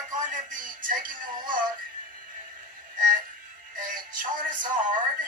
are going to be taking a look at a Charizard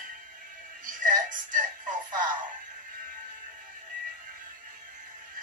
EX deck profile.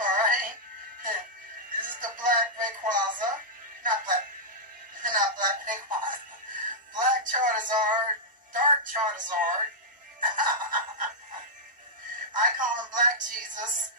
Alright, this is the Black Rayquaza, not Black Rayquaza, Black Charizard, Dark Charizard. I call him Black Jesus.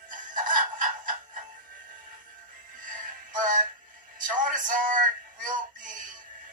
But Charizard will be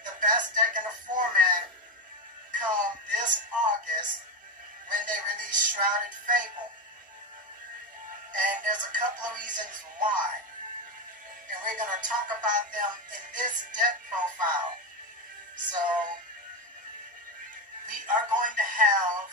the best deck in the format come this August when they release Shrouded Fable. And there's a couple of reasons why. And we're going to talk about them in this deck profile. So, we are going to have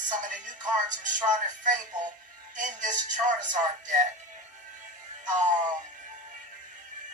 some of the new cards from Shrouded Fable in this Charizard deck.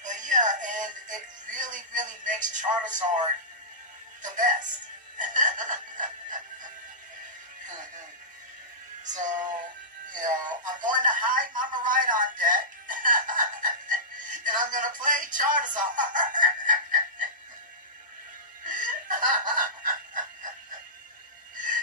But yeah, and it really, really makes Charizard the best. So, you know, I'm going to hide my Miraidon deck. And I'm going to play Charizard.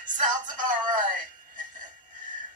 Sounds about right.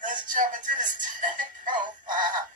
Let's jump into this deck profile.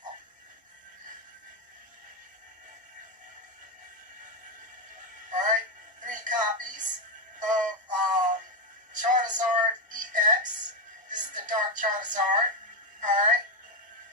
Alright, 3 copies of Charizard EX. This is the Dark Charizard. Alright.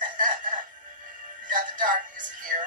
We got the dark music here.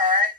Alright.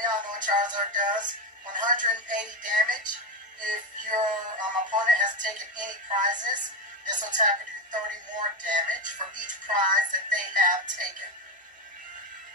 We all know what Charizard does. 180 damage. If your opponent has taken any prizes, this attack will do 30 more damage for each prize that they have taken.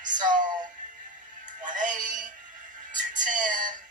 So, 180, 210,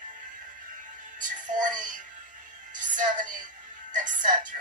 240, 270, etc.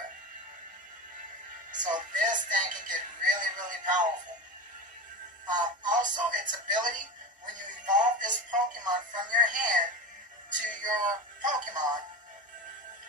So this thing can get really, really powerful. Also, its ability, when you evolve this Pokemon from your hand to your Pokemon,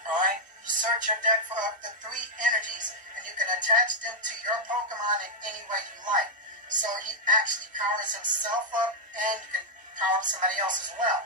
alright, you search your deck for up to 3 energies, and you can attach them to your Pokemon in any way you like. So he actually powers himself up, and you can power up somebody else as well.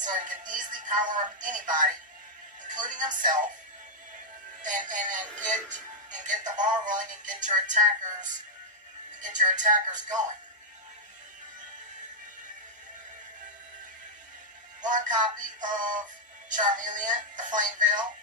So you can easily power up anybody, including himself, and get the ball rolling and get your attackers going. 1 copy of Charmeleon, the Flame Veil.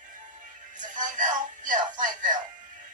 Is it Flame Veil? Yeah, Flame Veil.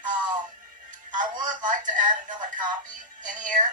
I would like to add another copy in here,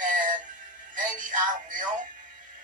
and maybe I will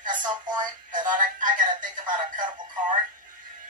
at some point, but I gotta think about a cuttable card.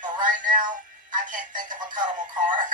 But right now, I can't think of a cuttable card.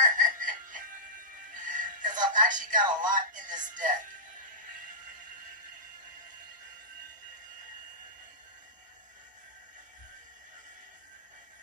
Because I've actually got a lot in this deck.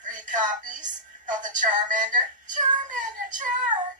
Three copies of the Charmander. Charmander, Char!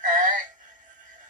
Alright.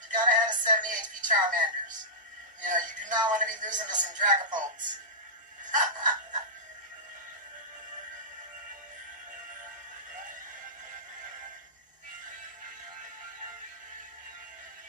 You gotta have the 70 HP Charmanders. You know, you do not want to be losing to some Dragapults.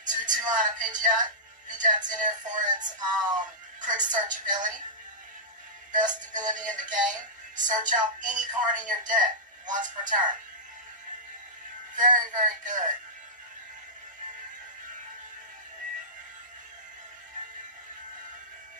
2/2 on a Pidgeot. Pidgeot's in there for its quick search ability. Best ability in the game. Search out any card in your deck once per turn. Very, very good.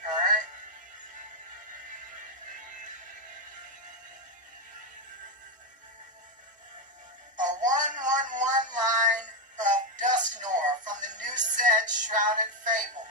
Alright. A 1/1/1 line of Dusknoir from the new set Shrouded Fable.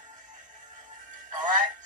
Alright?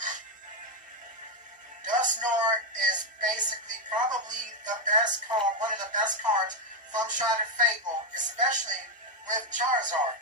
Dusknoir is basically probably the best card, one of the best cards from Shrouded Fable, especially with Charizard.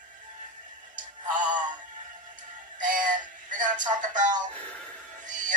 And we're going to talk about the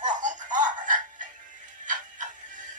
wrong card.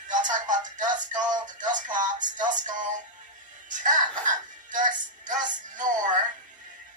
I'll talk about the Duskull, the Dusclops, Duskull, Dusknoir,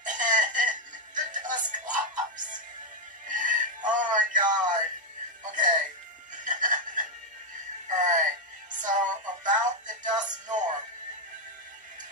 and the Dusclops. Oh my god. Okay. Alright. So, about the Dusknoir.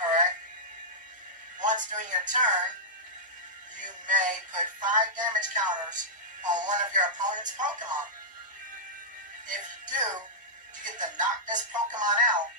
Alright. Once during your turn, you may put 5 damage counters on one of your opponent's Pokemon. If you do, you get to knock this Pokemon out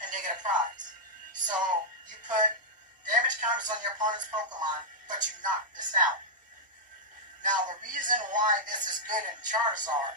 and they get a prize. So you put damage counters on your opponent's Pokemon, but you knock this out. Now the reason why this is good in Charizard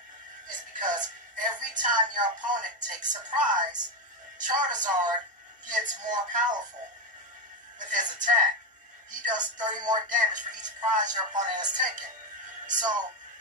is because every time your opponent takes a prize, Charizard gets more powerful with his attack. He does 30 more damage for each prize your opponent has taken. So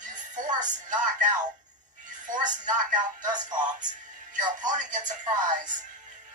you force knockout Dusknoir. Your opponent gets a prize.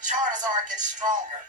Charizard gets stronger.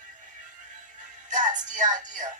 That's the idea.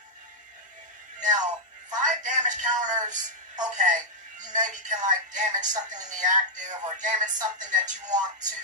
Now, 5 damage counters, okay, you maybe can like damage something in the active or damage something that you want to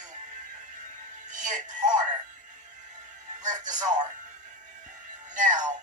hit harder with the Zard. Now,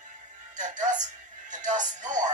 the dusknoir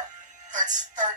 puts 13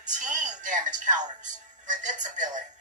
damage counters with its ability,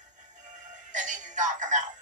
and then you knock them out.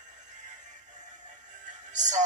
So,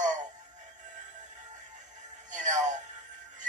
you know,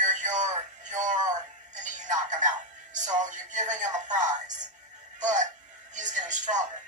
and then you knock him out. So you're giving him a prize, but he's getting stronger.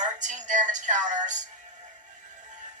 13 damage counters,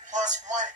plus 180,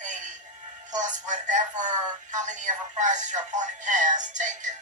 plus how many ever prizes your opponent has taken,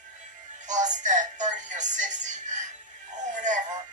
plus that 30 or 60, or whatever,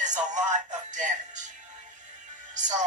is a lot of damage. So,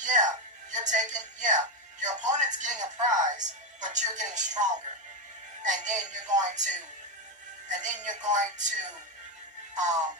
yeah, your opponent's getting a prize, but you're getting stronger. And then you're going to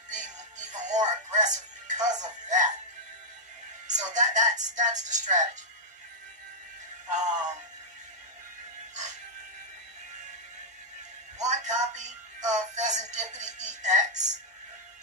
be even more aggressive because of that. So that's the strategy. One copy of Pheasantipity EX.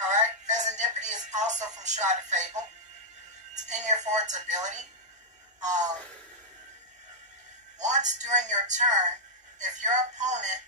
Alright, Pheasantipity is also from Shrouded Fable. It's in here for its ability. Once during your turn, if your opponent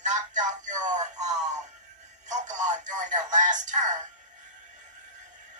knocked out your Pokemon during their last turn,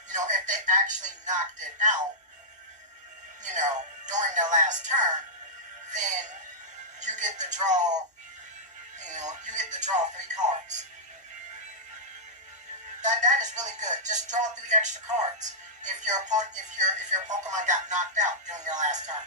if they actually knocked it out, during their last turn, then you get to draw 3 cards. That is really good. Just draw 3 extra cards if your Pokemon got knocked out during your last turn.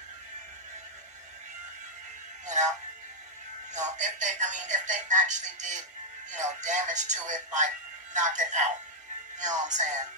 If they actually did, damage to it, like knock it out. You know what I'm saying?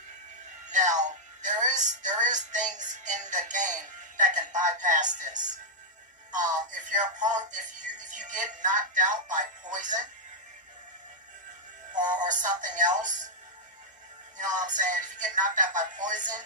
Now, there is things in the game that can bypass this. If you get knocked out by poison or something else, you know what I'm saying? If you get knocked out by poison,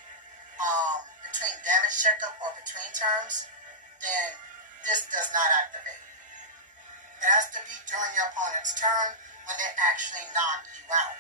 between damage checkup or between turns, then this does not activate. It has to be during your opponent's turn when they actually knock you out.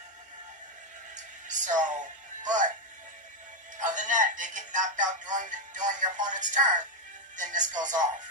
So, but other than that, they get knocked out during your opponent's turn, then this goes off.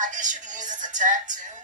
I guess you can use its attack too,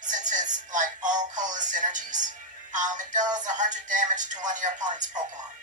since it's like all colorless energies. It does 100 damage to one of your opponent's Pokemon.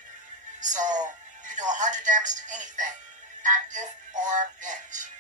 So you can do 100 damage to anything, active or bench.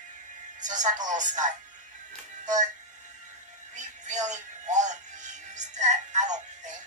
So it's like a little snipe. But we really won't use that, I don't think.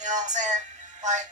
You know what I'm saying? Like,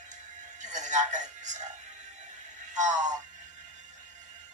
you're really not going to use that.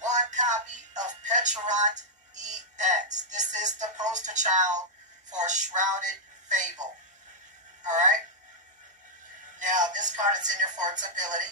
One copy of Pidgeot EX. This is the poster child for Shrouded Fable. Alright? Now, this card is in there for its ability.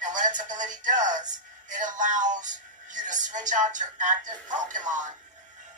And what its ability does, it allows you to switch out your active Pokemon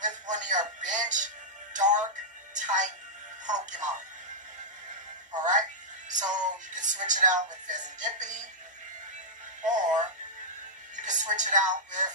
with one of your bench dark type Pokemon. Alright? So, you can switch it out with Pheasantipity, or you can switch it out with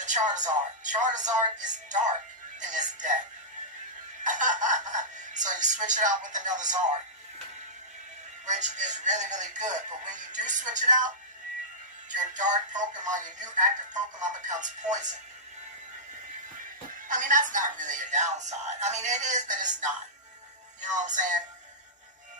the Charizard. Charizard is dark in this deck. So you switch it out with another Zard, which is really, really good. But when you do switch it out, your dark Pokemon, your new active Pokemon becomes poison. I mean, that's not really a downside. I mean, it is, but it's not. You know what I'm saying?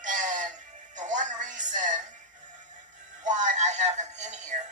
And the one reason why I have him in here,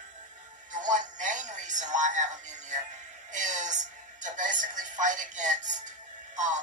the one main reason reason why I have them in here is to basically fight against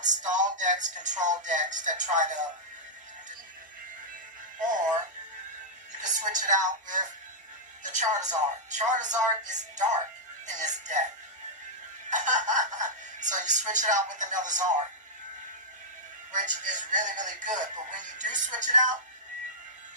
stall decks, control decks that try to, or you can switch it out with the Charizard. Charizard is dark in this deck. So you switch it out with another Zard, which is really, really good. But when you do switch it out,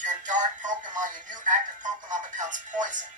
your dark Pokemon, your new active Pokemon becomes poison.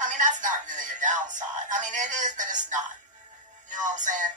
I mean, that's not really a downside. I mean, it is, but it's not. You know what I'm saying?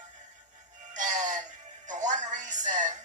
And the one reason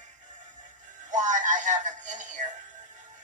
why I have him in here,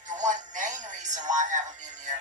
the one main reason why I have him in here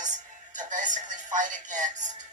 is to basically fight against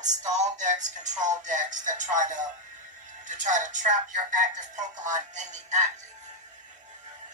stall decks, control decks that try to trap your active Pokemon in the active.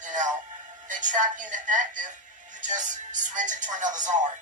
You know, they trap you in the active, you just switch it to another Zard.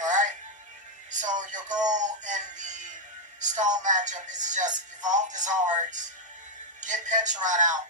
Alright? So your goal in the stall matchup is just evolve the Zards, get Pidgeot out,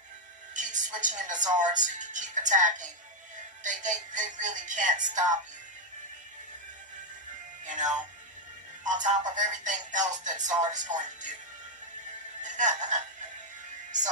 keep switching into Zards so you can keep attacking. They really can't stop you. You know? On top of everything else that Zard is going to do. So,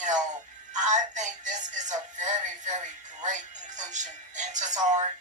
you know, I think this is a very, very great inclusion into Zard.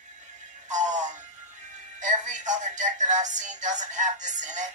Every other deck that I've seen doesn't have this in it.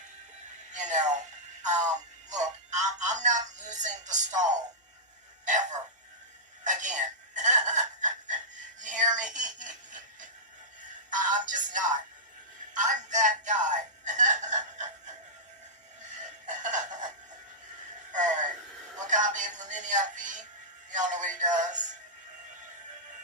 You know, look, I'm not losing the stall ever again. You hear me? I'm just not. I'm that guy. Alright. One copy of Luminia V. Y'all know what he does.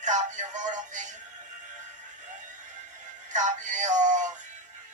Copy of Rotom V. Copy of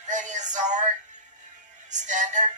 Radiant Zard. Standard.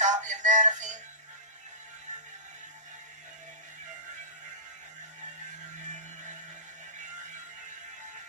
Copy of Manaphy.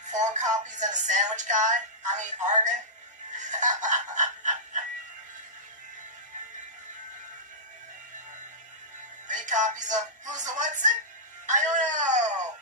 4 copies of the Sandwich Guy. I mean, Argon. 3 copies of Who's the What's It? I don't know.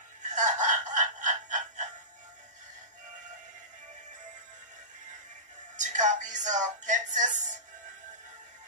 2 copies of Ketsis.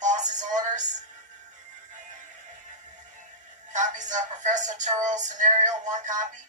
Boss's Orders. Copies of Professor Turo's Scenario. 1 copy.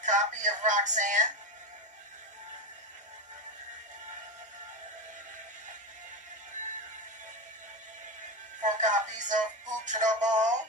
Copy of Roxanne. 4 copies of Ultra Ball.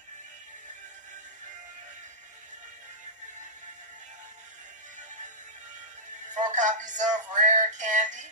4 copies of Rare Candy.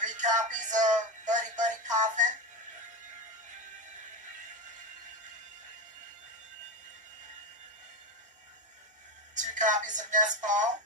3 copies of Buddy Buddy Poffin. 2 copies of Nest Ball.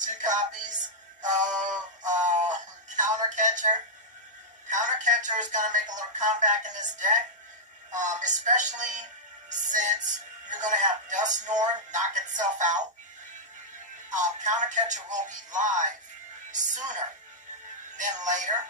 2 copies of Counter Catcher. Counter Catcher is going to make a little comeback in this deck, especially since you're going to have Dusknoir knock itself out. Counter Catcher will be live sooner than later.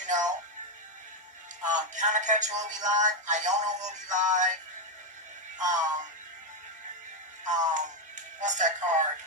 You know, Counter Catcher will be live. Iono will be live. What's that card?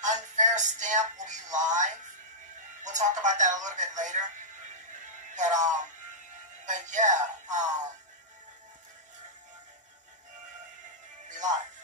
Unfair Stamp will be live. We'll talk about that a little bit later. But yeah, be live.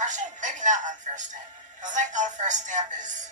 Actually, maybe not Unfair Stamp. I think Unfair Stamp is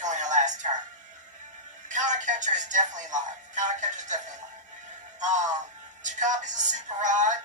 doing her last turn. Counter Catcher is definitely live. Counter Catcher is definitely live. 2 copies of Super Rod.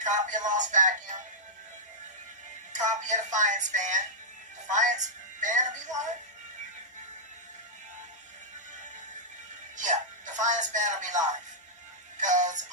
Copy of Lost Vacuum. Copy of Defiance Band. Defiance Band will be live? Yeah, Defiance Band will be live. Because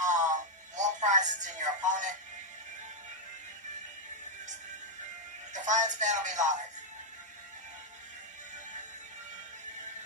more prizes than your opponent. Defiance Band will be live.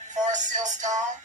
Forest Seal Stone.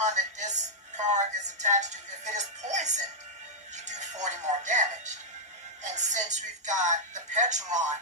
Maximum that this card is attached to, if it is poisoned, you do 40 more damage. And since we've got the Pidgeot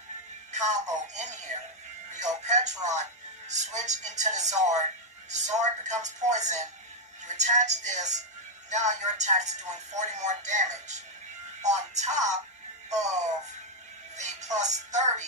combo in here, we go Pidgeot, switch into the Zard. The Zard becomes poison. You attach this. Now your attack's doing 40 more damage. On top of the plus 30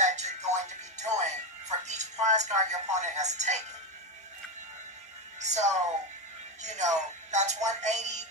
that you're going to be doing for each prize card your opponent has taken. So, you know, that's 180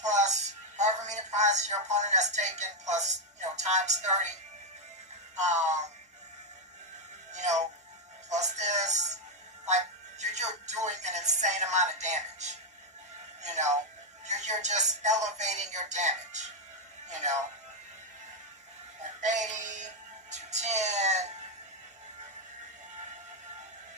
plus however many prizes your opponent has taken plus, you know, times 30. You know, plus this. Like, you're doing an insane amount of damage. You know, you're just elevating your damage. You know, 180, 210,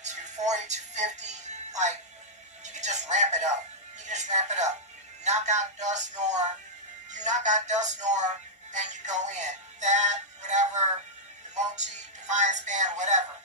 240, 250. Like, you can just ramp it up. You can just ramp it up. Knock out dusknoir. You knock out dusknoir, and you go in. That, whatever, emoji, defiance band, whatever.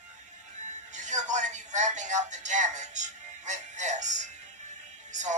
You're going to be ramping up the damage with this. So,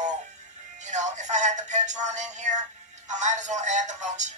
you know, if I had the Pidgeot in here, I might as well add the mochi.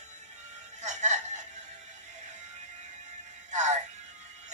Alright.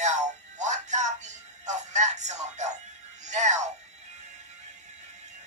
Now, one copy of Maximum Belt. Now,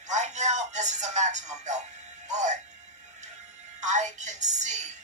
right now, this is a Maximum Belt. But I can see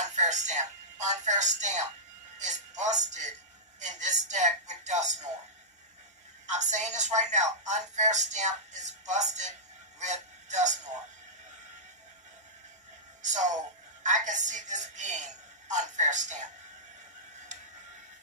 Unfair Stamp. Unfair Stamp is busted in this deck with dusknoir. I'm saying this right now. Unfair Stamp is busted with dusknoir. So, I can see this being Unfair Stamp.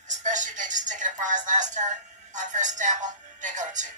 Especially if they just ticket a prize last turn. Unfair Stamp them, they go to 2.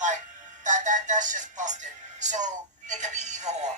Like, that's just busted. So, it could be either or.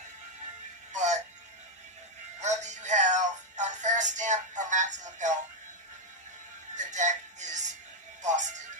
But, whether you have Unfair Stamp or Maximum Belt, the deck is busted.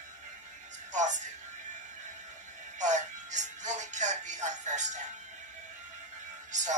It's busted. But this really could be Unfair Stamp. So,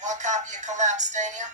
one copy of Collapse Stadium.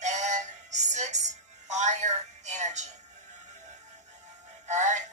And 6 Fire Energy. Alright?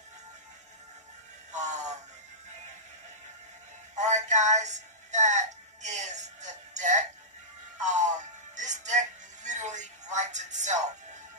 Alright guys, that is the deck. This deck literally writes itself.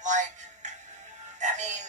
Like, I mean,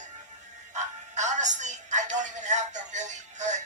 honestly, I don't even have to really put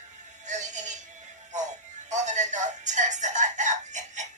any, well, other than the text that I have in it.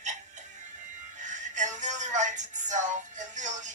It literally writes itself. It literally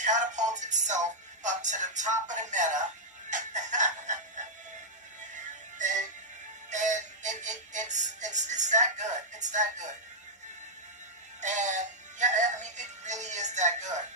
catapults itself up to the top of the meta. and it's that good. It's that good. And yeah, I mean, it really is that good.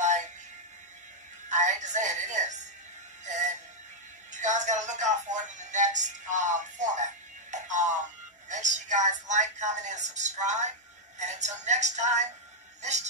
Like, I hate to say it, it is. And you guys gotta look out for it in the next format. Make sure you guys like, comment, and subscribe. And until next time, mischief.